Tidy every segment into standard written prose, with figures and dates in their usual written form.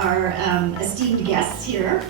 Our esteemed guests here.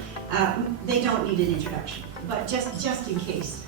They don't need an introduction, but just in case.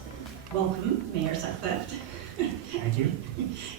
Welcome, Mayor Sutcliffe. Thank you.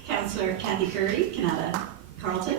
Councillor Kathy Curry, Kanata Carleton,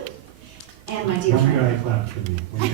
and my dear One friend. guy clapped for me. Thank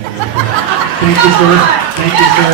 you, sir. Thank you, sir.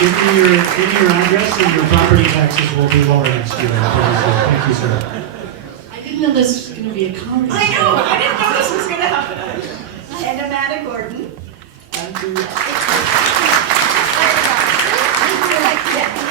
Give me your address and your property taxes will be lower next year. Thank you, sir. I didn't know this was going to be a comedy. I know, I didn't know this was going to happen. And Amanda Gordon, the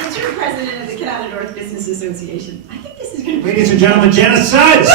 interim president of the Kanata North Business Association. I think this is going to be... Ladies and gentlemen, Jenna Suds!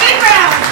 Big round!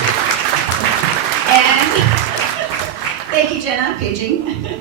And thank you, Jenna, paging.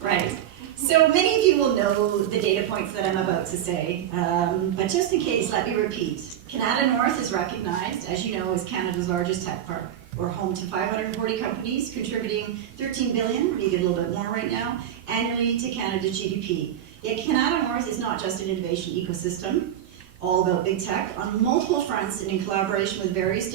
Right. So many of you will know the data points that I'm about to say, but just in case, let me repeat. Kanata North is recognized, as you know, as Canada's largest tech park. We're home to 540 companies contributing 13 billion, maybe a little bit more right now, annually to Canada GDP. Yet Kanata North is not just an innovation ecosystem, all about big tech. On multiple fronts and in collaboration with various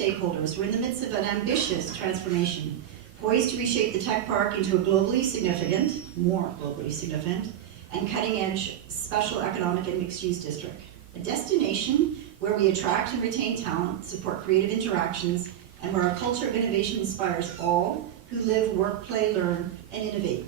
stakeholders, we're in the midst of an ambitious transformation, poised to reshape the tech park into a globally significant, more globally significant, and cutting-edge special economic and mixed-use district. A destination where we attract and retain talent, support creative interactions, and where our culture of innovation inspires all who live, work, play, learn, and innovate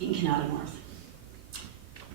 in Kanata North.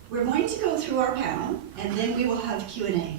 We're going to go through our panel, and then we will have Q&A.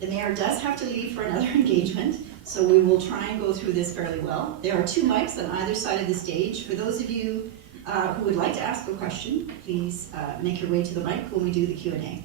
The mayor does have to leave for another engagement, so we will try and go through this fairly well. There are two mics on either side of the stage. For those of you who would like to ask a question, please make your way to the mic when we do the Q&A. I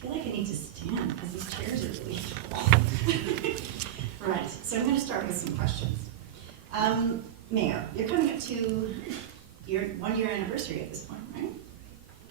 feel like I need to stand because these chairs are really tall. Right, so I'm going to start with some questions. Mayor, you're coming up to your 1 year anniversary at this point, right?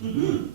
Mm-hmm.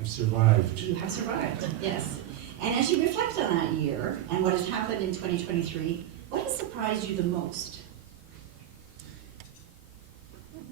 I've survived. You have survived, yes. And as you reflect on that year and what has happened in 2023, what has surprised you the most?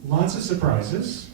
Lots of surprises,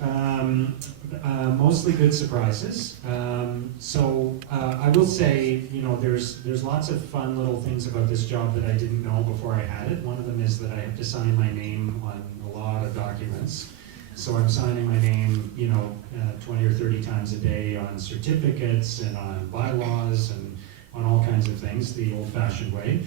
mostly good surprises. I will say, you know, there's lots of fun little things about this job that I didn't know before I had it. One of them is that I have to sign my name on a lot of documents. So I'm signing my name, you know, 20 or 30 times a day on certificates and on bylaws and on all kinds of things, the old-fashioned way.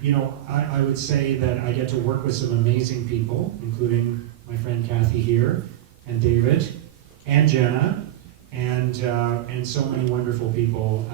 You know, I would say that I get to work with some amazing people, including my friend Kathy here, and David, and Jenna, and so many wonderful people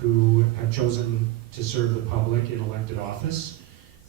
who have chosen to serve the public in elected office.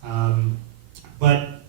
But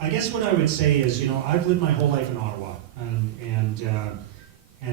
I guess what I would say is, you know, I've lived my whole life in Ottawa, and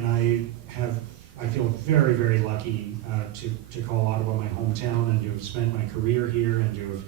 I feel very, very lucky to call Ottawa my hometown and to have spent my career here and to have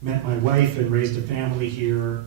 met my wife and raised a family here.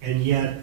And yet,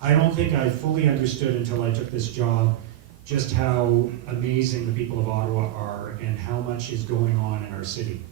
I don't think I fully understood until I took this job just how amazing the people of Ottawa are and how much is going on in our city.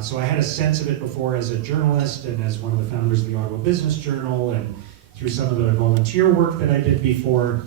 So I had a sense of it before as a journalist and as one of the founders of the Ottawa Business Journal and through some of the volunteer work that I did before.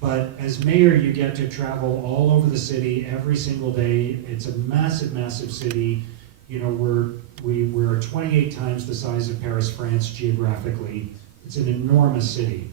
But as mayor, you get to travel all over the city every single day. It's a massive, massive city. You know, we're 28 times the size of Paris, France, geographically. It's an enormous city.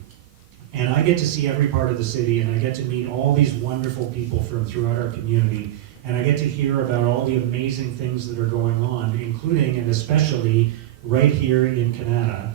And I get to see every part of the city, and I get to meet all these wonderful people from throughout our community. and I get to hear about all the amazing things that are going on, including and especially right here in Kanata,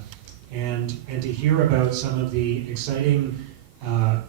and to hear about some of the exciting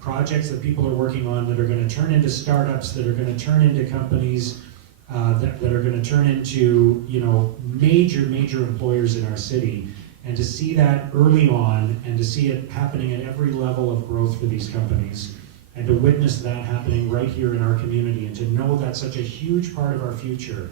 projects that people are working on that are going to turn into startups, that are going to turn into companies, that are going to turn into, you know, major employers in our city. And to see that early on, and to see it happening at every level of growth for these companies, and to witness that happening right here in our community, and to know that such a huge part of our future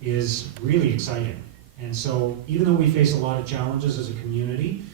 is really exciting. And so, even though we face a lot of challenges as a community,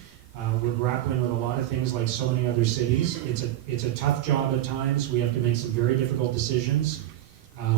we're grappling with a lot of things like so many other cities. It's a tough job at times. We have to make some very difficult decisions.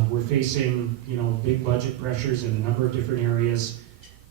We're facing, you know, big budget pressures in a number of different areas.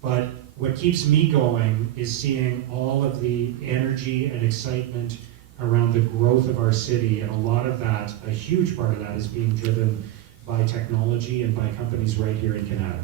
But what keeps me going is seeing all of the energy and excitement around the growth of our city, and a lot of that, a huge part of that, is being driven by technology and by companies right here in Kanata.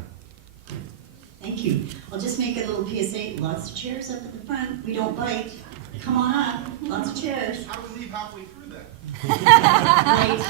Thank you. I'll just make a little PSA. Lots of chairs up at the front. We don't bite. Come on up. Lots of chairs. I would leave halfway through that. Great.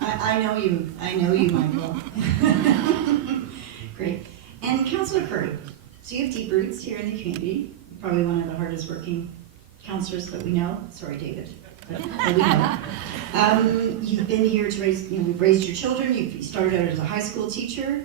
I know you. I know you, Michael. Great. And Councillor Curry, so you have deep roots here in the community. You're probably one of the hardest working councillors that we know. Sorry, David. But that we know. You've been here to raise, you know, we've raised your children. You started out as a high school teacher.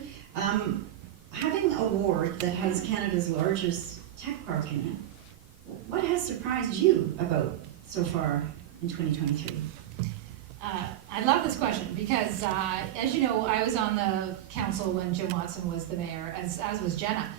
Having a ward that has Canada's largest tech park in it, what has surprised you about so far in 2023? I love this question because, as you know, I was on the council when Jim Watson was the mayor, as was Jenna.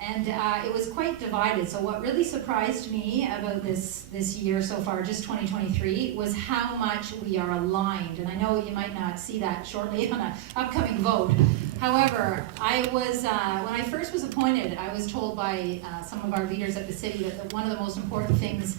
And it was quite divided. So what really surprised me about this year so far, just 2023, was how much we are aligned. And I know you might not see that shortly on an upcoming vote. However, I was, when I first was appointed, I was told by some of our leaders at the city that one of the most important things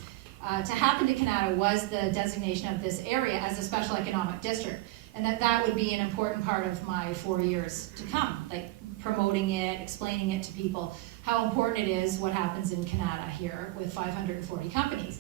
to happen to Kanata was the designation of this area as a special economic district. And that would be an important part of my 4 years to come, like promoting it, explaining it to people, how important it is, what happens in Kanata here with 540 companies.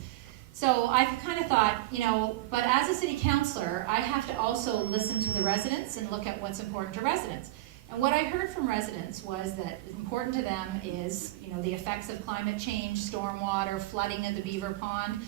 So I kind of thought, you know, but as a city councillor, I have to also listen to the residents and look at what's important to residents. And what I heard from residents was that important to them is, you know, the effects of climate change, stormwater, flooding of the Beaver Pond,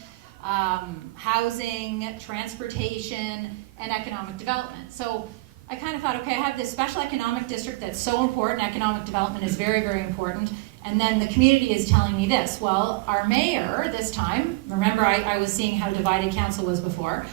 housing, transportation, and economic development. So I kind of thought, okay, I have this special economic district that's so important. Economic development is very, very important. And then the community is telling me this. Well, our mayor this time, remember I was seeing how divided council was before,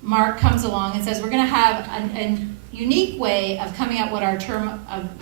Mark comes along and says, we're going to have a unique way of coming up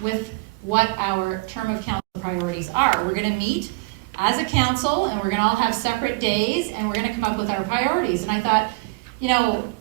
with what our term of council priorities are. We're going to meet as a council, and we're going to all have separate days, and we're going to come up with our priorities. And I thought, you know,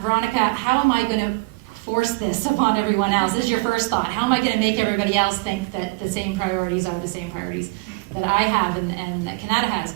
Veronica, how am I going to force this upon everyone else? This is your first thought. How am I going to make everybody else think that the same priorities are the same priorities that I have and that Kanata has?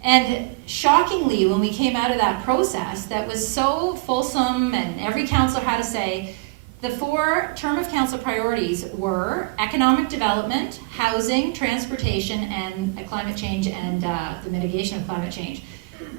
And shockingly, when we came out of that process that was so fulsome and every councillor had to say, the 4 term of council priorities were economic development, housing, transportation, and climate change and the mitigation of climate change.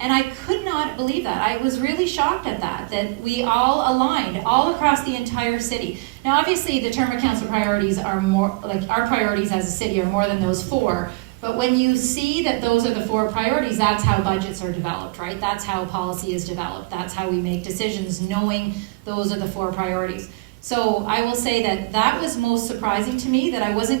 And I could not believe that. I was really shocked at that we all aligned all across the entire city. Now, obviously, the term of council priorities are more, like our priorities as a city are more than those 4. But when you see that those are the 4 priorities, that's how budgets are developed, right? That's how policy is developed. That's how we make decisions, knowing those are the 4 priorities. So I will say that was most surprising to me, that I wasn't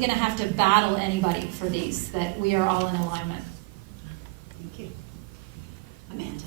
going to have to battle anybody for these, that we are all in alignment. Thank you. Amanda,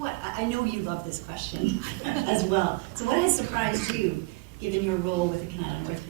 I know you love this question as well. So what has surprised you, given your role with the Kanata North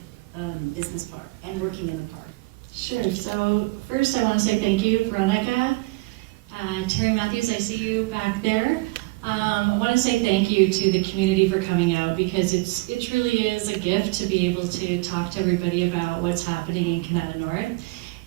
Business Park and working in the park? Sure. So first I want to say thank you, Veronica. Terry Matthews, I see you back there. I want to say thank you to the community for coming out, because it really is a gift to be able to talk to everybody about what's happening in Kanata North.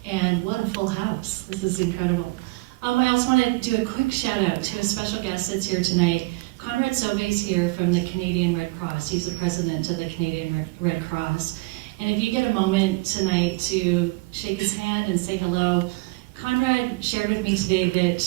And what a full house. This is incredible. I also want to do a quick shout out to a special guest that's here tonight. Conrad Sobe's here from the Canadian Red Cross. He's the president of the Canadian Red Cross. And if you get a moment tonight to shake his hand and say hello, Conrad shared with me today that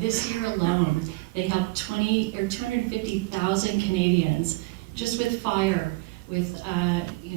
this year alone, they helped 250,000 Canadians just with fire, with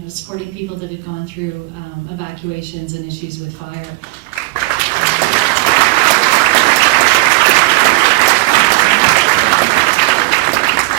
supporting people that had gone through evacuations and issues with fire.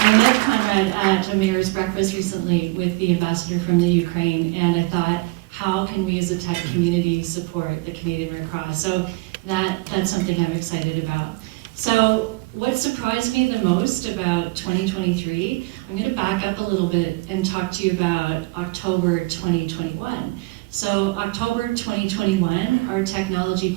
I met Conrad at a mayor's breakfast recently with the ambassador from the Ukraine, and I thought, how can we as a tech community support the Canadian Red Cross? So that's something I'm excited about. So what surprised me the most about 2023, I'm going to back up a little bit and talk to you about October 2021. So October 2021, our technology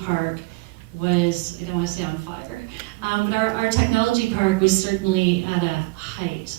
park was, I don't want to say on fire, but our technology park was certainly at a height.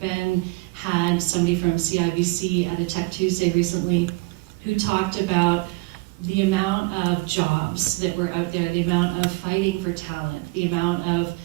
Ben had somebody from CIBC at a TechTuesday recently who talked about the amount of jobs that were out there, the amount of fighting for talent, the amount of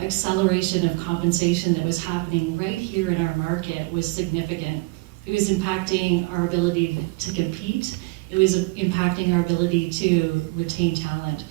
acceleration of compensation that was happening right here in our market was significant. It was impacting our ability to compete. It was impacting our ability to retain talent.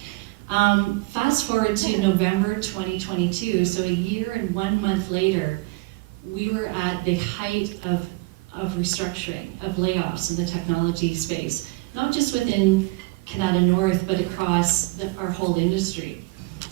Fast forward to November 2022, so a year and 1 month later, we were at the height of restructuring, of layoffs in the technology space, not just within Kanata North, but across our whole industry.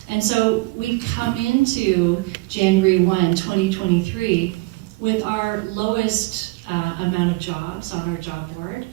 And so we come into January 1, 2023 with our lowest amount of jobs on our job board.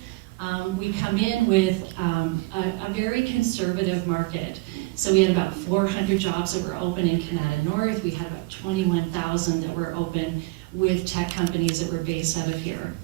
We come in with a very conservative market. So we had about 400 jobs that were open in Kanata North. We had about 21,000 that were open with tech companies that were based out of here.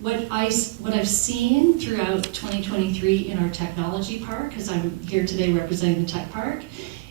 What I've seen throughout 2023 in our technology park, because I'm here today representing the tech park,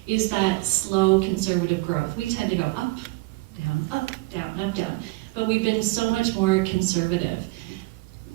is that slow conservative growth. We tend to go up, down, up, down, up, down. But we've been so much more conservative.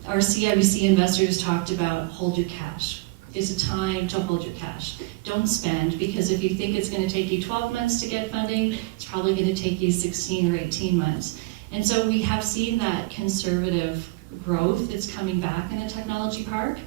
Our CIBC investors talked about hold your cash. It's a time to hold your cash. Don't spend, because if you think it's going to take you 12 months to get funding, it's probably going to take you 16 or 18 months. And so we have seen that conservative growth that's coming back in the technology park.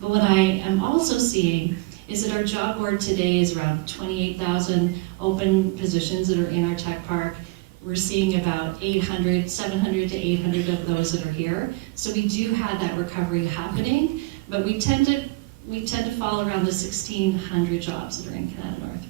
But what I am also seeing is that our job board today is around 28,000 open positions that are in our tech park. We're seeing about 700 to 800 of those that are here. So we do have that recovery happening, but we tend to fall around the 1,600 jobs that are in Kanata North.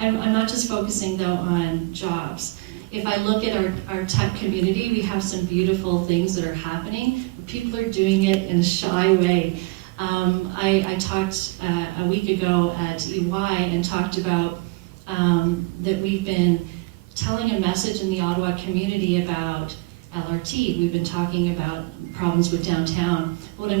I'm not just focusing though on jobs. If I look at our tech community, we have some beautiful things that are happening. People are doing it in a shy way. I talked a week ago at EY and talked about that we've been telling a message in the Ottawa community about LRT. We've been talking about problems with downtown. What I'm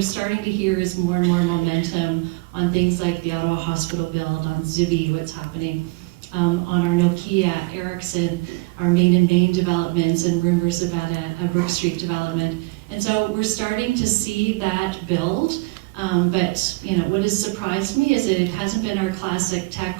starting to hear is more and more momentum on things like the Ottawa Hospital build, on Zibi, what's happening, on our Nokia, Ericsson, our Main developments, and rumors about a Brook Street development. And so we're starting to see that build. But what has surprised me is that it hasn't been our classic tech,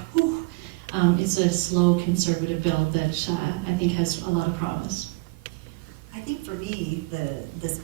it's a slow conservative build that I think has a lot of promise. I think for me,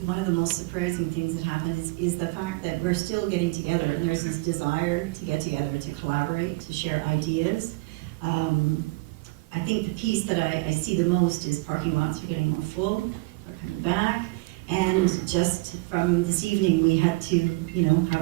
one of the most surprising things that happened is the fact that we're still getting together, and there's this desire to get together, to collaborate, to share ideas. I think the piece that I see the most is parking lots are getting more full, are coming back, and just from this evening we had to,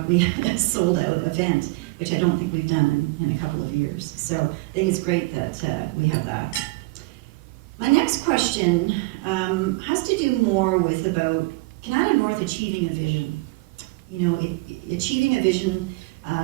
we had a sold out event, which I don't think we've done in a couple of years. So I think it's great that we have that. My next question has to do more with about Kanata North achieving a vision. Achieving a vision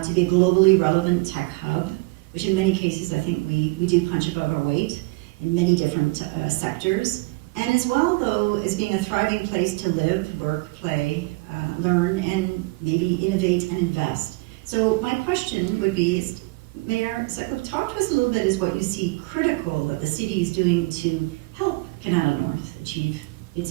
to be a globally relevant tech hub, which in many cases I think we do punch above our weight in many different sectors. And as well, though, as being a thriving place to live, work, play, learn, and maybe innovate and invest. So my question would be, Mayor Wesley, talk to us a little bit as what you see critical that the city is doing to help Kanata North achieve its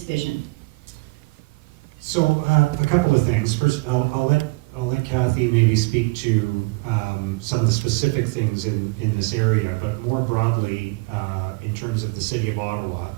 vision. So a couple of things. First, I'll let Kathy maybe speak to some of the specific things in this area, but more broadly, in terms of the City of Ottawa,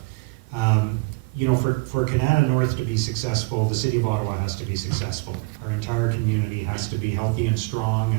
for Kanata North to be successful, the City of Ottawa has to be successful. Our entire community has to be healthy and strong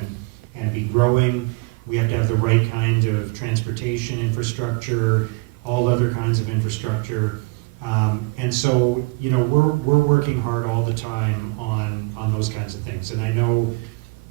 and be growing. We have to have the right kind of transportation infrastructure, all other kinds of infrastructure. And so, we're working hard all the time on those kinds of things. And I know,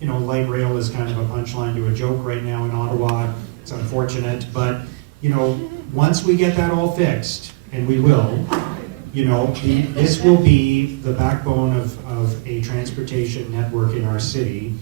light rail is kind of a punchline to a joke right now in Ottawa. It's unfortunate, but, once we get that all fixed, and we will, this will be the backbone of a transportation network in our city,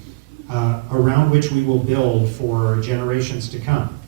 around which we will build for generations to come.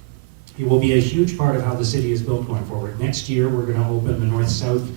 It will be a huge part of how the city is built going forward. Next year, we're going to open the north-south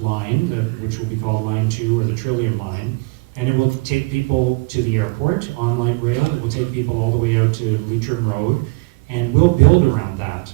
line, which will be called Line 2 or the Trillium Line, and it will take people to the airport on light rail. It will take people all the way out to Leitrim Road, and we'll build around that.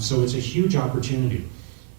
So it's a huge opportunity.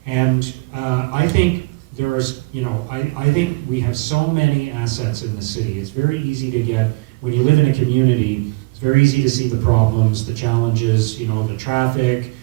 And I think I think we have so many assets in the city. It's very easy to get, when you live in a community, it's very easy to see the problems, the challenges, the traffic.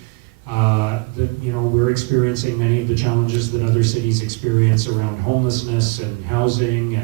We're experiencing many of the challenges that other cities experience around homelessness and housing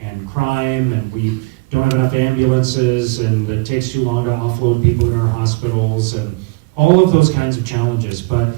and crime, and we don't have enough ambulances, and it takes too long to offload people in our hospitals, and all of those kinds of challenges. But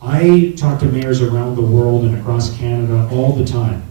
I talk to mayors around the world and across Canada all the time,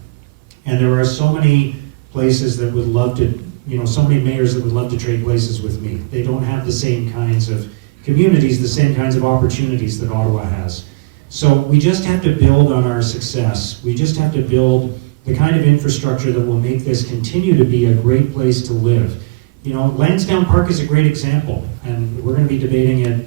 and there are so many places that would love to, so many mayors that would love to trade places with me. They don't have the same kinds of communities, the same kinds of opportunities that Ottawa has. So we just have to build on our success. We just have to build the kind of infrastructure that will make this continue to be a great place to live. Lansdowne Park is a great example, and we're going to be debating it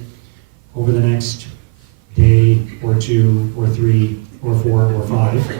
over the next day or 2 or 3 or 4 or 5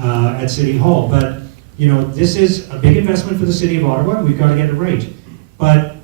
at City Hall. But this is a big investment for the city of Ottawa, and we've got to get it right. But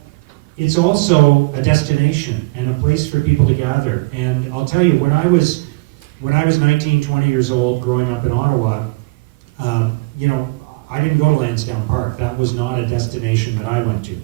it's also a destination and a place for people to gather. And I'll tell you, when I was 19, 20 years old, growing up in Ottawa, I didn't go to Lansdowne Park. That was not a destination that I went to.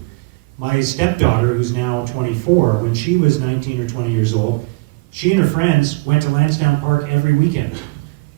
My stepdaughter, who's now 24, when she was 19 or 20 years old, she and her friends went to Lansdowne Park every weekend.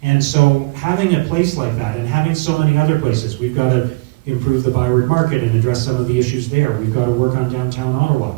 And so having a place like that, and having so many other places, we've got to improve the Byward Market and address some of the issues there. We've got to work on downtown Ottawa.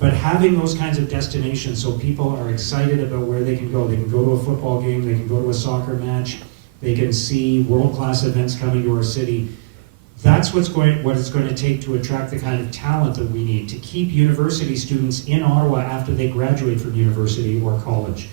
But having those kinds of destinations so people are excited about where they can go. They can go to a football game, they can go to a soccer match, they can see world-class events coming to our city. That's what it's going to take to attract the kind of talent that we need to keep university students in Ottawa after they graduate from university or college.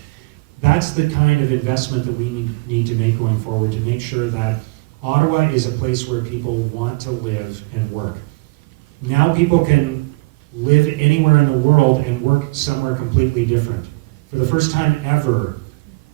That's the kind of investment that we need to make going forward to make sure that Ottawa is a place where people want to live and work. Now people can live anywhere in the world and work somewhere completely different. For the first time ever,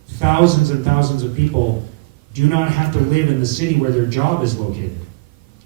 thousands and thousands of people do not have to live in the city where their job is located.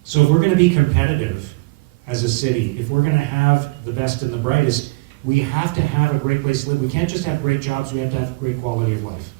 So if we're going to be competitive as a city, if we're going to have the best and the brightest, we have to have a great place to live. We can't just have great jobs, we have to have great quality of life.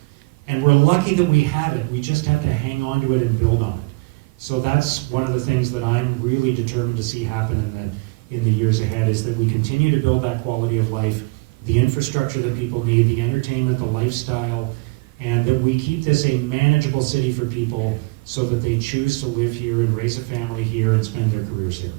And we're lucky that we have it. We just have to hang on to it and build on it. So that's one of the things that I'm really determined to see happen in the years ahead, is that we continue to build that quality of life, the infrastructure that people need, the entertainment, the lifestyle, and that we keep this a manageable city for people so that they choose to live here and raise a family here and spend their careers here.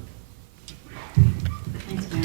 Thanks, Mary.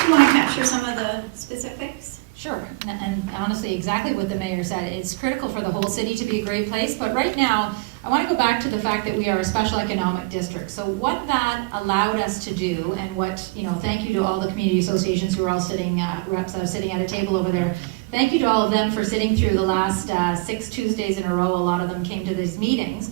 Do you want to capture some of the specifics? Sure, and honestly, exactly what the mayor said. It's critical for the whole city to be a great place, but right now, I want to go back to the fact that we are a special economic district. So what that allowed us to do, and what, thank you to all the community associations who are all sitting, reps sitting at a table over there. Thank you to all of them for sitting through the last 6 Tuesdays in a row. A lot of them came to these meetings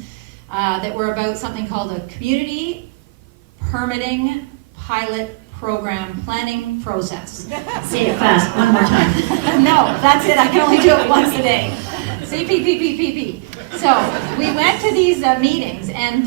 that were about something called a community permitting pilot program planning process. Say it fast, one more time. No, that's it. I can only do it once a day. CPPPPP. So we went to these meetings, and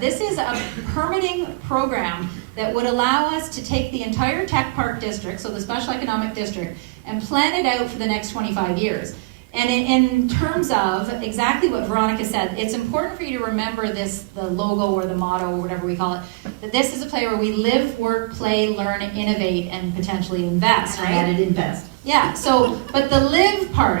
this is a permitting program that would allow us to take the entire tech park district, so the special economic district, and plan it out for the next 25 years. And in terms of exactly what Veronica said, it's important for you to remember this, the logo or the motto or whatever we call it, that this is a place where we live, work, play, learn, innovate, and potentially invest, right? I added invest. Yeah, so, but the live part,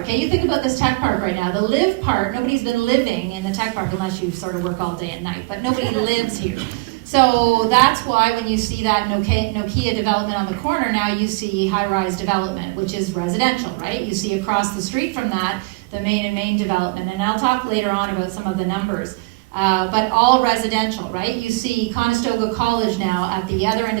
okay, you think about this tech park right now, the live part, nobody's been living in the tech park unless you sort of work all day and night, but nobody lives here. So that's why when you see that Nokia development on the corner, now you see high-rise development, which is residential, right? You see across the street from that, the Main and Main development, and I'll talk later on about some of the numbers. But all residential, right? You see Conestoga College now at the other end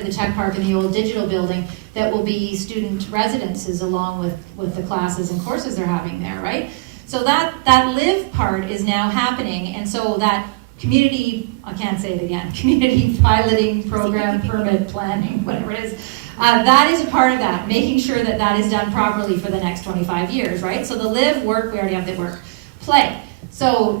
of the tech park in the old digital building that will be student residences along with the classes and courses they're having there, right? So that live part is now happening, and so that community, I can't say it again, community piloting program, permit planning, whatever it is, that is a part of that, making sure that that is done properly for the next 25 years, right? So the live, work, we already have the work. Play. So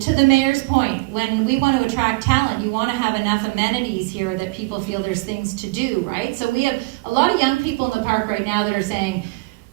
to the mayor's point, when we want to attract talent, you want to have enough amenities here that people feel there's things to do, right? So we have a lot of young people in the park right now that are saying,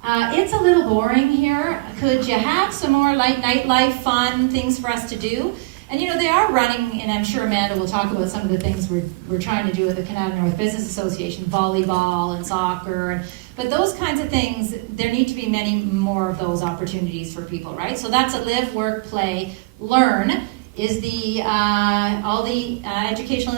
it's a little boring here. Could you have some more light nightlife, fun things for us to do? And you know, they are running, and I'm sure Amanda will talk about some of the things we're trying to do with the Kanata North Business Association, volleyball and soccer, but those kinds of things, there need to be many more of those opportunities for people, right? So that's a live, work, play, learn is the all the educational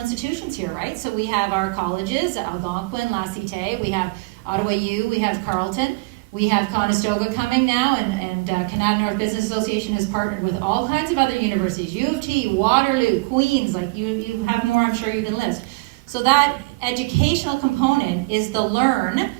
institutions here, right? So we have our colleges, Algonquin, La Cité, we have Ottawa U, we have Carleton. We have Conestoga coming now, and Kanata North Business Association has partnered with all kinds of other universities, U of T, Waterloo, Queen's, like you have more I'm sure you can list. So that educational component is the learn,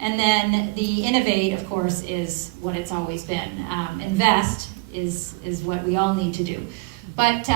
and then the innovate, of course, is what it's always been. Invest is what we all need to do. But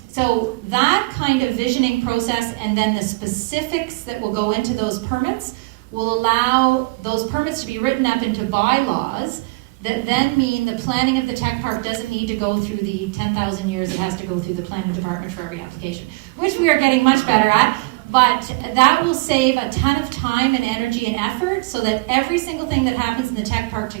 so that kind of visioning process and then the specifics that will go into those permits will allow those permits to be written up into bylaws that then mean the planning of the tech park doesn't need to go through the 10,000 years it has to go through the planning department for every application, which we are getting much better at. But that will save a ton of time and energy and effort so that every single thing that happens in the tech park to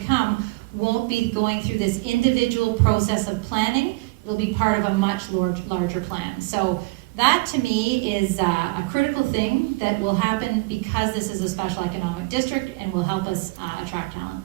come won't be going through this individual process of planning. It'll be part of a much larger plan. So that to me is a critical thing that will happen because this is a special economic district and will help us attract talent.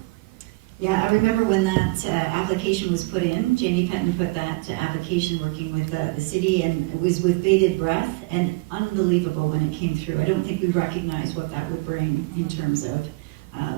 Yeah, I remember when that application was put in, Jamie Penton put that application working with the city, and it was with bated breath and unbelievable when it came through. I don't think we recognized what that would bring in terms of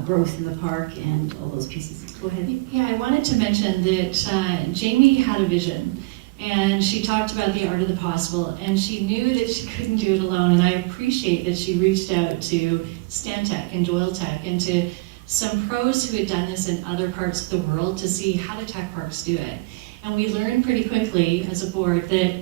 growth in the park and all those pieces. Go ahead. Yeah, I wanted to mention that Jamie had a vision. And she talked about the art of the possible, and she knew that she couldn't do it alone, and I appreciate that she reached out to Stantec and Doyle Tech and to some pros who had done this in other parts of the world to see how do tech parks do it. And we learned pretty quickly as a board that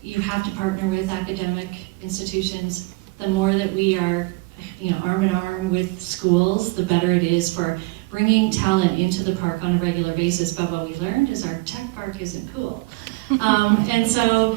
you have to partner with academic institutions. The more that we are arm in arm with schools, the better it is for bringing talent into the park on a regular basis. But what we learned is our tech park isn't cool. And so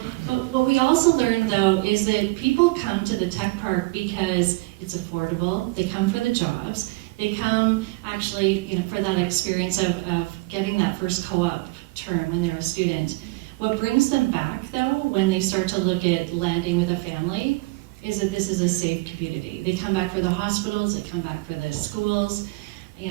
what we also learned, though, is that people come to the tech park because it's affordable. They come for the jobs. They come actually for that experience of getting that first co-op term when they're a student. What brings them back, though, when they start to look at landing with a family, is that this is a safe community. They come back for the hospitals. They come back for the schools.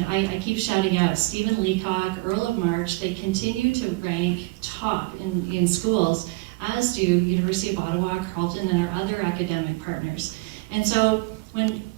I keep shouting out Stephen Leacock, Earl of March. They continue to rank top in schools, as do University of Ottawa, Carleton, and our other academic partners. And so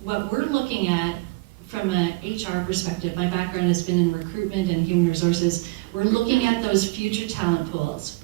what we're looking at from an HR perspective, my background has been in recruitment and human resources, we're looking at those future talent pools.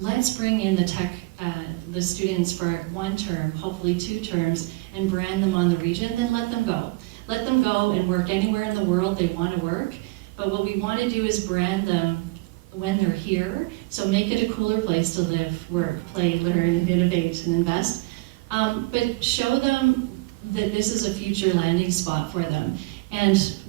Let's bring in the students for 1 term, hopefully 2 terms, and brand them on the region, then let them go. Let them go and work anywhere in the world they want to work, but what we want to do is brand them when they're here, so make it a cooler place to live, work, play, learn, innovate, and invest, but show them that this is a future landing spot for them. And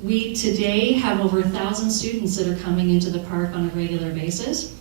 we today have over 1,000 students that are coming into the park on a regular basis.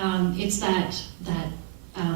It's that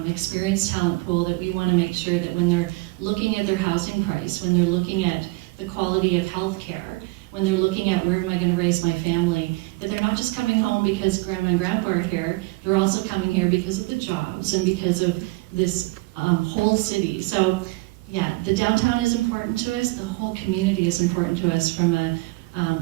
experienced talent pool that we want to make sure that when they're looking at their housing price, when they're looking at the quality of health care, when they're looking at where am I going to raise my family, that they're not just coming home because grandma and grandpa are here, they're also coming here because of the jobs and because of this whole city. So yeah, the downtown is important to us, the whole community is important to us from an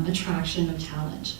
attraction of talent.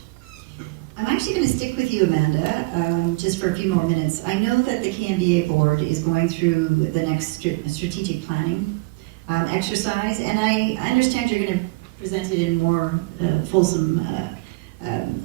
I'm actually going to stick with you, Amanda, just for a few more minutes. I know that the KMBA board is going through the next strategic planning exercise, and I understand you're going to present it in more fulsome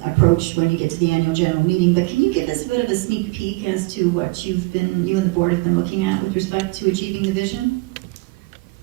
approach when you get to the annual general meeting, but can you give us a bit of a sneak peek as to what you and the board have been looking at with respect to achieving the vision?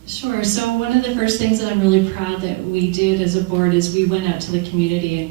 Sure. So one of the first things that I'm really proud that we did as a board is we went out to the community and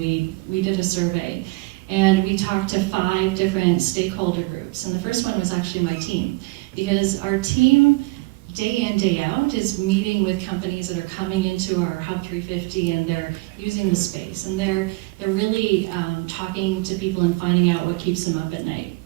we did a survey. And we talked to 5 different stakeholder groups. And the first one was actually my team. Because our team, day in, day out, is meeting with companies that are coming into our Hub 350 and they're using the space. And they're really talking to people and finding out what keeps them up at night.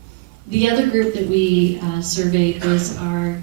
The other group that we surveyed was our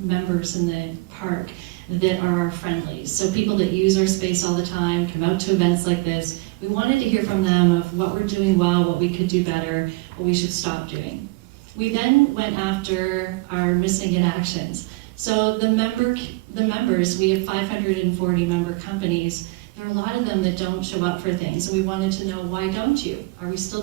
members in the park that are our friendlies. So people that use our space all the time, come out to events like this. We wanted to hear from them of what we're doing well, what we could do better, what we should stop doing. We then went after our missing in actions. So the members, we have 540 member companies. There are a lot of them that don't show up for things. And we wanted to know, why don't you? Are we still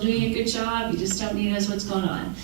doing a good job? You just don't need us, what's going on?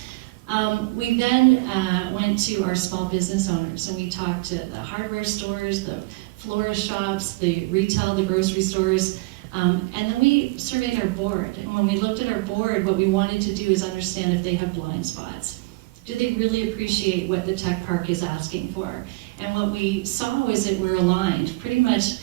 We then went to our small business owners and we talked to the hardware stores, the florist shops, the retail, the grocery stores, and then we surveyed our board. And when we looked at our board, what we wanted to do is understand if they have blind spots. Do they really appreciate what the tech park is asking for? And what we saw was that we're aligned. Pretty much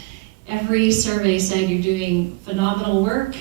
every survey said you're doing phenomenal work,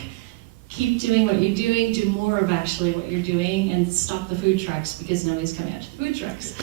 keep doing what you're doing, do more of actually what you're doing, and stop the food trucks because nobody's coming out to the food trucks.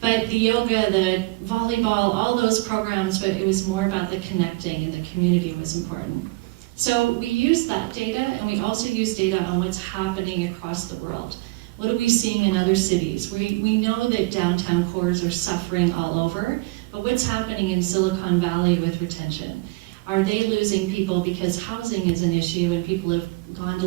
But the yoga, the volleyball, all those programs, but it was more about the connecting and the community was important. So we used that data and we also used data on what's happening across the world. What are we seeing in other cities? We know that downtown cores are suffering all over, but what's happening in Silicon Valley with retention? Are they losing people because housing is an issue and people have gone to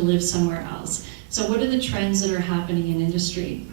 live somewhere else? So what are the trends that are happening in industry?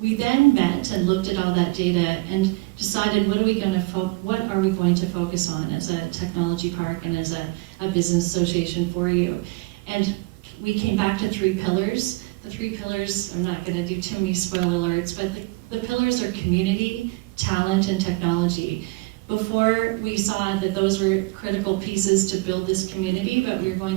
We then met and looked at all that data and decided what are we going to focus on as a technology park and as a business association for you. And we came back to 3 pillars. The 3 pillars, I'm not going to do too many spoiler alerts, but the pillars are community, talent, and technology. Before, we saw that those were critical pieces to build this community, but we're going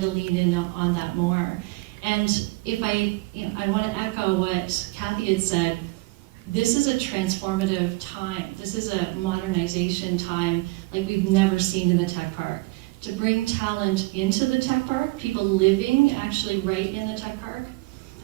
to lean in on that more. And if I want to echo what Kathy had said, this is a transformative time. This is a modernization time like we've never seen in the tech park. To bring talent into the tech park, people living actually right in the tech park,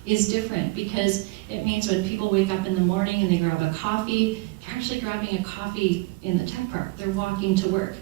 is different because it means when people wake up in the morning and they grab a coffee, they're actually grabbing a coffee in the tech park. They're walking to work.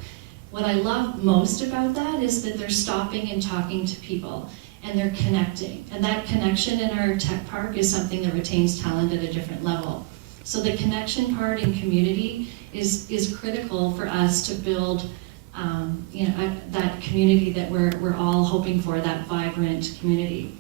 What I love most about that is that they're stopping and talking to people and they're connecting. And that connection in our tech park is something that retains talent at a different level. So the connection part in community is critical for us to build that community that we're all hoping for, that vibrant community.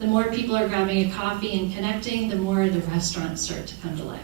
The more people are grabbing a coffee and connecting, the more the restaurants start to come to life.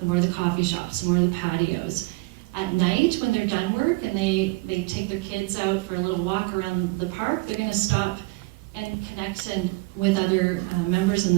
The more the coffee shops, the more the patios. At night, when they're done work and they take their kids out for a little walk around the park, they're going to stop and connect with other members in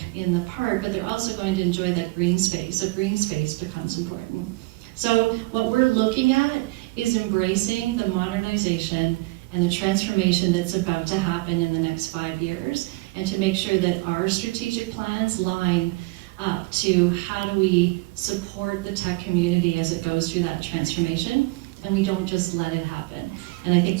the park, but they're also going to enjoy that green space. So green space becomes important. So what we're looking at is embracing the modernization and the transformation that's about to happen in the next 5 years, and to make sure that our strategic plans line up to how do we support the tech community as it goes through that transformation, and we don't just let it happen. And I think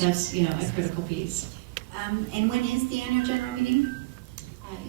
that's a critical piece. And when is the annual general meeting?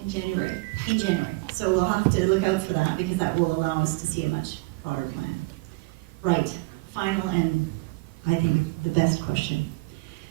In January. In January. So we'll have to look out for that because that will allow us to see a much broader plan. Right. Final and I think the best question.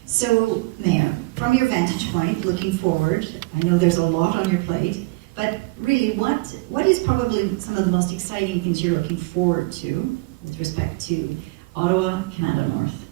So, Mayor, from your vantage point, looking forward, I know there's a lot on your plate, but really, what is probably some of the most exciting things you're looking forward to with respect to Ottawa, Kanata North?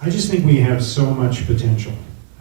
I just think we have so much potential,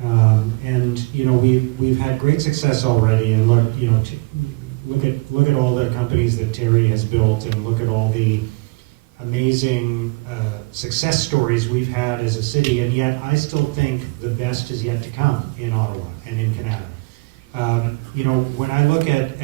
and we've had great success already. And look at all the companies that Terry has built, and look at all the amazing success stories we've had as a city, and yet I still think the best is yet to come in Ottawa and in Kanata. When I look at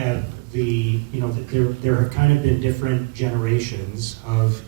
the, there have kind of been different generations of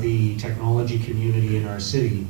the technology community in our city.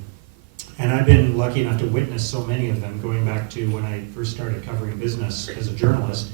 And I've been lucky enough to witness so many of them, going back to when I first started covering business as a journalist,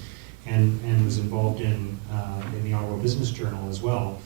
and was involved in the Ottawa Business Journal as well.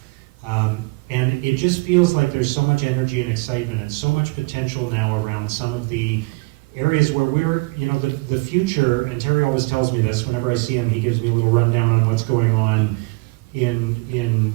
And it just feels like there's so much energy and excitement and so much potential now around some of the areas where we're, the future, and Terry always tells me this, whenever I see him, he gives me a little rundown on what's going on in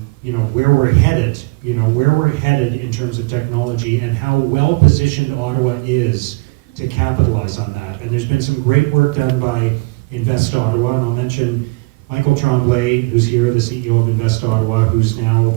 where we're headed, in terms of technology, and how well positioned Ottawa is to capitalize on that. And there's been some great work done by Invest Ottawa, and I'll mention Michael Tremblay, who's here, the CEO of Invest Ottawa, who's now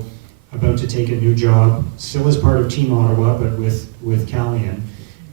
about to take a new job, still as part of Team Ottawa, but with Callian.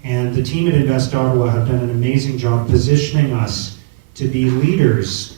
And the team at Invest Ottawa have done an amazing job positioning us to be leaders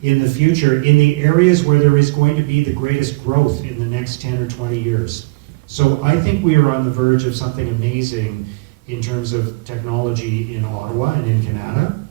in the future in the areas where there is going to be the greatest growth in the next 10 or 20 years. So I think we are on the verge of something amazing in terms of technology in Ottawa and in Kanata.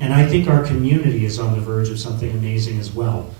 And I think our community is on the verge of something amazing as well.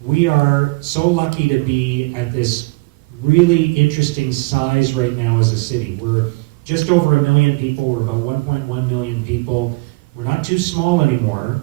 We are so lucky to be at this really interesting size right now as a city. We're just over 1 million people. We're about 1.1 million people. We're not too small anymore.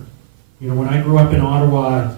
When I grew up in Ottawa,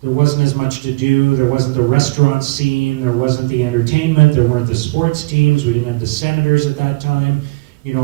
there wasn't as much to do. There wasn't the restaurant scene. There wasn't the entertainment. There weren't the sports teams. We didn't have the Senators at that time.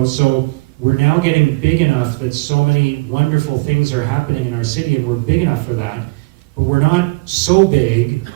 So we're now getting big enough that so many wonderful things are happening in our city, and we're big enough for that. But we're not so big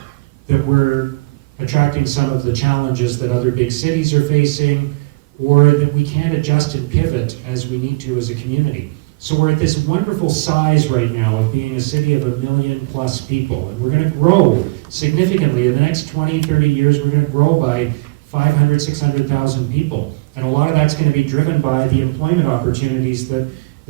that we're attracting some of the challenges that other big cities are facing, or that we can't adjust and pivot as we need to as a community. So we're at this wonderful size right now of being a city of 1 million plus people. And we're going to grow significantly. In the next 20, 30 years, we're going to grow by 500, 600,000 people. And a lot of that's going to be driven by the employment opportunities that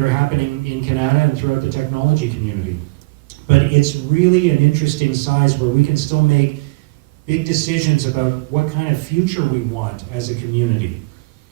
are happening in Kanata and throughout the technology community. But it's really an interesting size where we can still make big decisions about what kind of future we want as a community.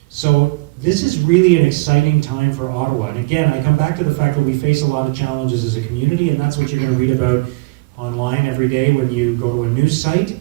So this is really an exciting time for Ottawa. And again, I come back to the fact that we face a lot of challenges as a community, and that's what you're going to read about online every day when you go to a news site.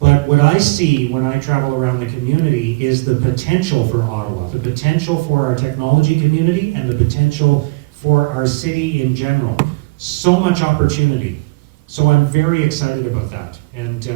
But what I see when I travel around the community is the potential for Ottawa, the potential for our technology community, and the potential for our city in general. So much opportunity. So I'm very excited about that. And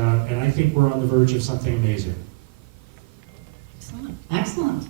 I think we're on the verge of something amazing. Excellent.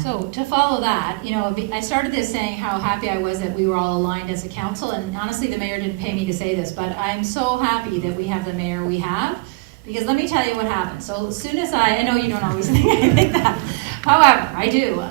So to follow that, I started this saying how happy I was that we were all aligned as a council, and honestly the mayor didn't pay me to say this, but I'm so happy that we have the mayor we have, because let me tell you what happened. So as soon as I know you don't always think that, however, I do.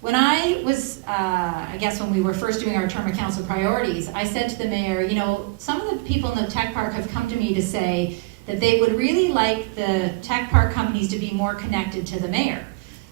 When I was, when we were first doing our term of council priorities, I said to the mayor, some of the people in the tech park have come to me to say that they would really like the tech park companies to be more connected to the mayor.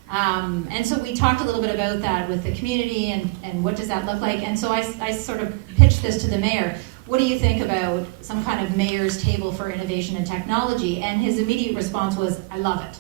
And so we talked a little bit about that with the community and what does that look like. And so I sort of pitched this to the mayor. What do you think about some kind of mayor's table for innovation and technology? And his immediate response was, I love it.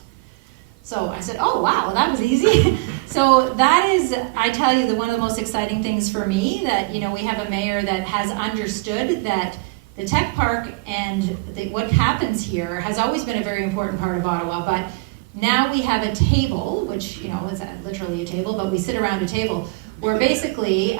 So I said, oh, wow, that was easy. So that is, I tell you, one of the most exciting things for me, that, we have a mayor that has understood that the tech park and what happens here has always been a very important part of Ottawa, but now we have a table, which, is literally a table, but we sit around a table where basically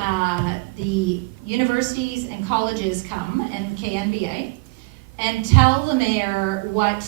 the universities and colleges come, and KNBA, and tell the mayor what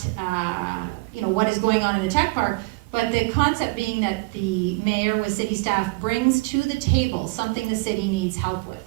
is going on in the tech park, but the concept being that the mayor with city staff brings to the table something the city needs help with.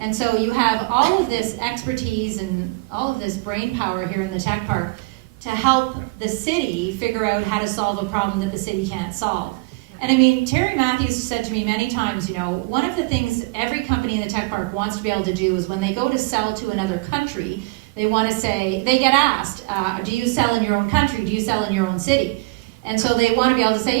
And so you have all of this expertise and all of this brain power here in the tech park to help the city figure out how to solve a problem that the city can't solve. And I mean, Terry Matthews said to me many times, one of the things every company in the tech park wants to be able to do is when they go to sell to another country, they want to say, they get asked, do you sell in your own country? Do you sell in your own city? And so they want to be able to say,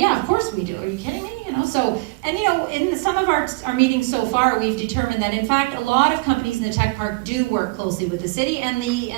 yeah, of course we do. Are you kidding me? You know, so, and you know, in some of our meetings so far, we've determined that in fact, a lot of companies in the tech park do work closely with the city, and the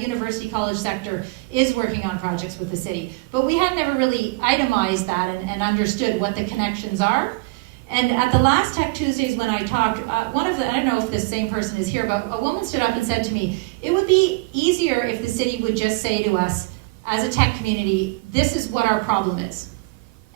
university college sector is working on projects with the city. But we had never really itemized that and understood what the connections are. And at the last Tech Tuesdays when I talked, I don't know if this same person is here, but a woman stood up and said to me, it would be easier if the city would just say to us, as a tech community, this is what our problem is.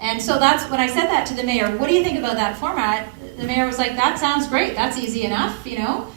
And so that's when I said that to the mayor, what do you think about that format? The mayor was like, that sounds great, that's easy enough, you know.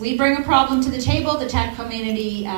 We bring a problem to the table, the tech community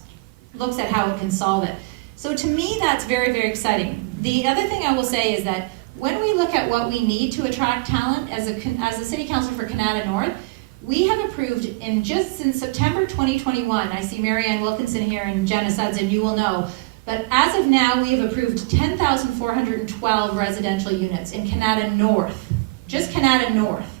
looks at how it can solve it. So to me, that's very, very exciting. The other thing I will say is that when we look at what we need to attract talent, as a city council for Kanata North, we have approved since September 2021, I see Marianne Wilkinson here and Jenna Sudson, you will know, but as of now, we have approved 10,412 residential units in Kanata North, just Kanata North.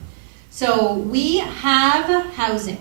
So we have housing.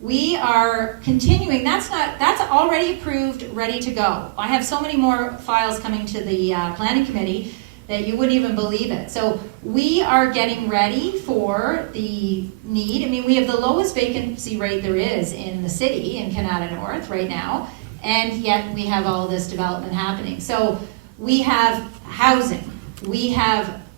We are continuing, that's already approved, ready to go. I have so many more files coming to the planning committee that you wouldn't even believe it. So we are getting ready for the need. I mean, we have the lowest vacancy rate there is in the city, in Kanata North right now, and yet we have all this development happening. So we have housing. We have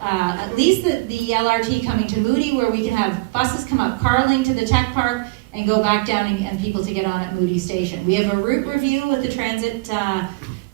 at least the LRT coming to Moody, where we can have buses come up Carling to the tech park and go back down and people to get on at Moody Station. We have a route review with the transit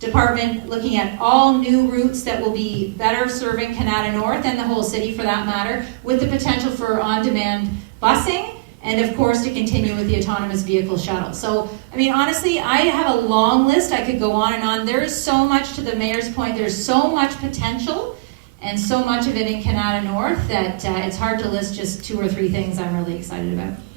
department looking at all new routes that will be better serving Kanata North and the whole city for that matter, with the potential for on-demand busing and of course to continue with the autonomous vehicle shuttle. So, I mean, honestly, I have a long list. I could go on and on. There is so much, to the mayor's point, there's so much potential and so much of it in Kanata North that it's hard to list just 2 or 3 things I'm really excited about.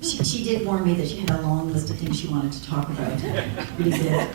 She did warn me that she had a long list of things she wanted to talk about. Really did.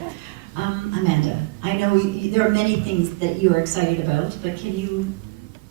Amanda, I know there are many things that you are excited about, but can you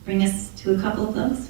bring us to a couple of those?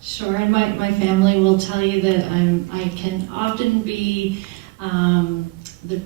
Sure, and my family will tell you that I can often be the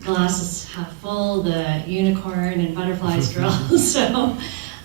glass is half full, the unicorn and butterflies girl. So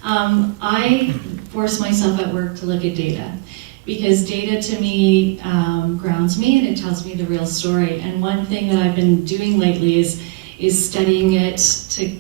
I force myself at work to look at data, because data to me grounds me and it tells me the real story. And one thing that I've been doing lately is studying it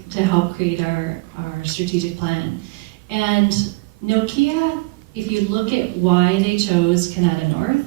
to help create our strategic plan. And Nokia, if you look at why they chose Kanata North,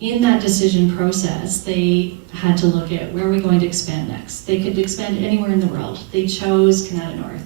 in that decision process, they had to look at where are we going to expand next. They could expand anywhere in the world. They chose Kanata North.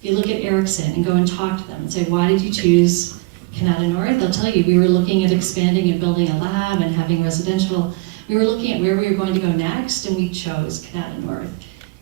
If you look at Ericsson and go and talk to them and say, why did you choose Kanata North? They'll tell you, we were looking at expanding and building a lab and having residential. We were looking at where we were going to go next, and we chose Kanata North.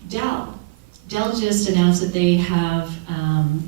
Dell just announced that they have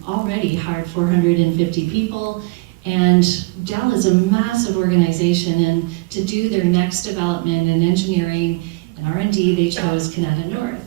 already hired 450 people, and Dell is a massive organization, and to do their next development in engineering and R&D, they chose Kanata North.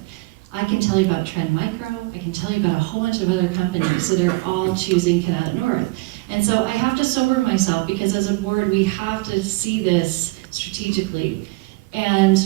I can tell you about Trend Micro, I can tell you about a whole bunch of other companies that are all choosing Kanata North. And so I have to sober myself, because as a board, we have to see this strategically. And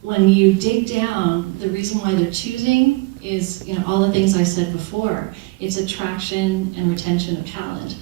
when you dig down, the reason why they're choosing is, you know, all the things I said before. It's attraction and retention of talent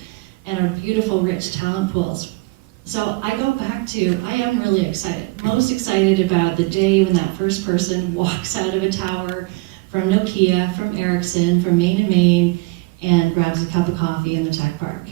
and our beautiful, rich talent pools. So I go back to, I am really excited, most excited about the day when that first person walks out of a tower from Nokia, from Ericsson, from Main and Main, and grabs a cup of coffee in the tech park.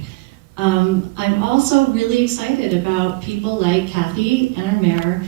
I'm also really excited about people like Kathy and our mayor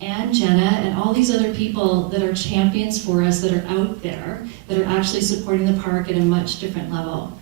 and Jenna and all these other people that are champions for us, that are out there, that are actually supporting the park at a much different level.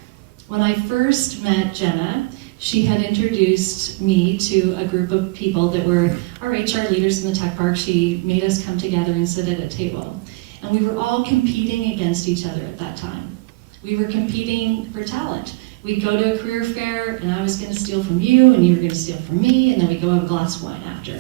When I first met Jenna, she had introduced me to a group of people that were our HR leaders in the tech park. She made us come together and sit at a table. And we were all competing against each other at that time. We were competing for talent. We'd go to a career fair, and I was going to steal from you, and you were going to steal from me, and then we'd go have a glass of wine after.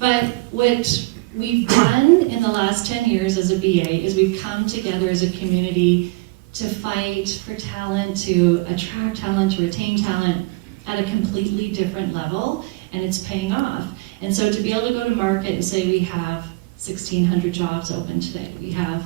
But what we've done in the last 10 years as a BA is we've come together as a community to fight for talent, to attract talent, to retain talent at a completely different level, and it's paying off. And so to be able to go to market and say we have 1,600 jobs open today, we have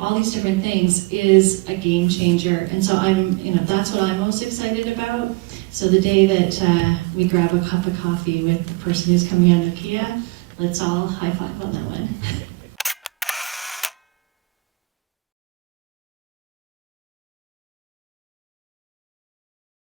all these different things is a game changer. And so that's what I'm most excited about. So the day that we grab a cup of coffee with the person who's coming out of Kia, let's all high five on that one.